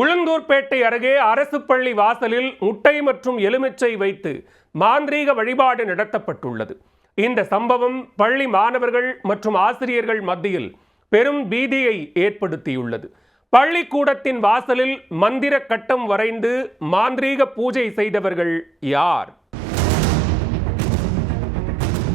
உளுந்தூர்பேட்டை அருகே அரசு பள்ளி வாசலில் முட்டை மற்றும் எலுமிச்சை வைத்து மாந்திரீக வழிபாடு நடத்தப்பட்டுள்ளது. இந்த சம்பவம் பள்ளி மாணவர்கள் மற்றும் ஆசிரியர்கள் மத்தியில் பெரும் பீதியை ஏற்படுத்தியுள்ளது. பள்ளிக்கூடத்தின் வாசலில் மந்திர கட்டம் வரைந்து மாந்திரீக பூஜை செய்தவர்கள் யார்?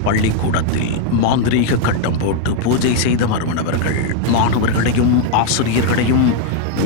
பள்ளிக்கூடத்தில் மாந்திரீக கட்டம் போட்டு பூஜை செய்த மர்மனவர்கள் மாணவர்களையும் ஆசிரியர்களையும்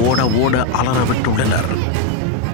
ஓட ஓட அலறவிட்டுள்ளனர்.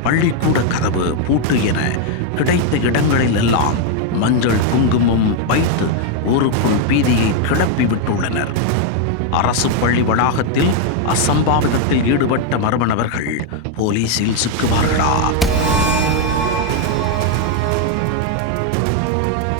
பள்ளிக்கூட கதவு பூட்டு என கிடைத்த இடங்களில் எல்லாம் மஞ்சள் குங்குமம் வைத்து ஊருக்குள் பீதியை கிளப்பி விட்டுள்ளனர். அரசு பள்ளி வளாகத்தில் அசம்பாவிதத்தில் ஈடுபட்ட மர்மனவர்கள் போலீசில் சிக்குவார்களா?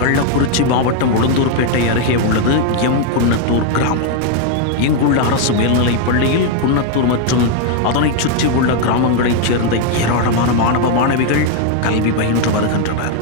கள்ளக்குறிச்சி மாவட்டம் உளுந்தூர்பேட்டை அருகே உள்ளது குன்னத்தூர் கிராமம். இங்குள்ள அரசு மேல்நிலைப் பள்ளியில் குன்னத்தூர் மற்றும் அதனைச் சுற்றி உள்ள கிராமங்களைச் சேர்ந்த ஏராளமான மாணவ மாணவிகள் கல்வி பயின்று வருகின்றனர்.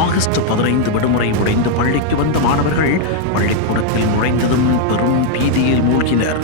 ஆகஸ்ட் 15 விடுமுறை முடிந்து பள்ளிக்கு வந்த மாணவர்கள் பள்ளிக்கூடத்தில் நுழைந்ததும் பெரும் பீதியில் மூழ்கினர்.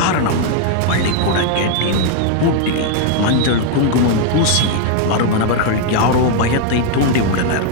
காரணம், பள்ளிக்கூட கேட்டின் பூட்டில் மஞ்சள் குங்குமம் பூசி மர்மனவர்கள் யாரோ பயத்தை தூண்டியுள்ளனர்.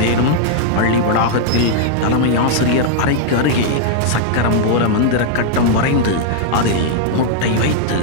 மேலும் பள்ளி வளாகத்தில் தலைமை ஆசிரியர் அறைக்கு அருகே சக்கரம் போல மந்திர கட்டம் வரைந்து அதில் முட்டை வைத்து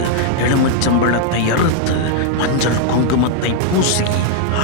எலுமிச்சம்பழத்தை அறுத்து மஞ்சள் குங்குமத்தை பூசி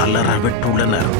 அலறவிட்டுள்ளனர்.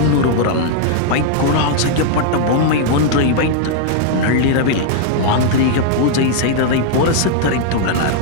இன்னொருபுறம் வைக்கோலால் செய்யப்பட்ட பொம்மை ஒன்றை வைத்து நள்ளிரவில் மாந்திரீக பூஜை செய்ததை போல சித்தரித்துள்ளனர்.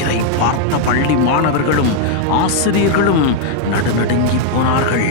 இதை பார்த்த பள்ளி மாணவர்களும் ஆசிரியர்களும் நடுநடுங்கி போனார்கள்.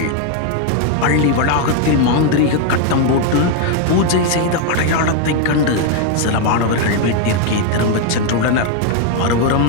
பள்ளி வளாகத்தில் மாந்திரீக கட்டம் போட்டு பூஜை செய்த அடையாளத்தை கண்டு சில மாணவர்கள் வீட்டிற்கே திரும்பச் சென்றுள்ளனர். மறுபுறம்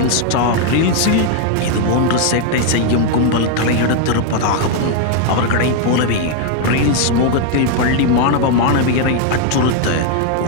இன்ஸ்டா ரீல்ஸில் இதுபோன்று சேட்டை செய்யும் கும்பல் தலையெடுத்திருப்பதாகவும் அவர்களைப் போலவே ரீல்ஸ் மோகத்தில் பள்ளி மாணவ மாணவியரை அச்சுறுத்த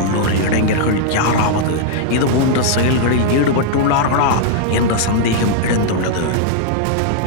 உள்ளூர் இளைஞர்கள் யாராவது இதுபோன்ற செயல்களில் ஈடுபட்டுள்ளார்களா என்ற சந்தேகம் எழுந்துள்ளது.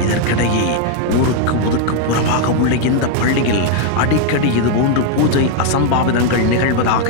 இதற்கிடையே ஊருக்கு ஒதுக்குப்புறமாக உள்ள இந்த பள்ளியில் அடிக்கடி இதுபோன்று பூஜை அசம்பாவிதங்கள் நிகழ்வதாக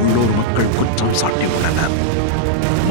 உள்ளூர் மக்கள் குற்றம் சாட்டியுள்ளனர்.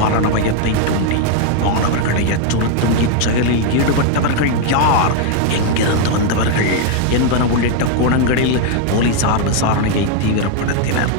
மரண பயத்தை தூண்டி மாணவர்களை அச்சுறுத்தும் இச்செயலில் ஈடுபட்டவர்கள் யார், எங்கிருந்து வந்தவர்கள் என்பன உள்ளிட்ட கோணங்களில் போலீசார் விசாரணையை தீவிரப்படுத்தினர்.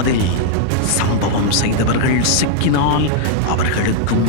அதில் சம்பவம் செய்தவர்கள் சிக்கினால் அவர்களுக்கும்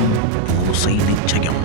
பூசை நிச்சயம்.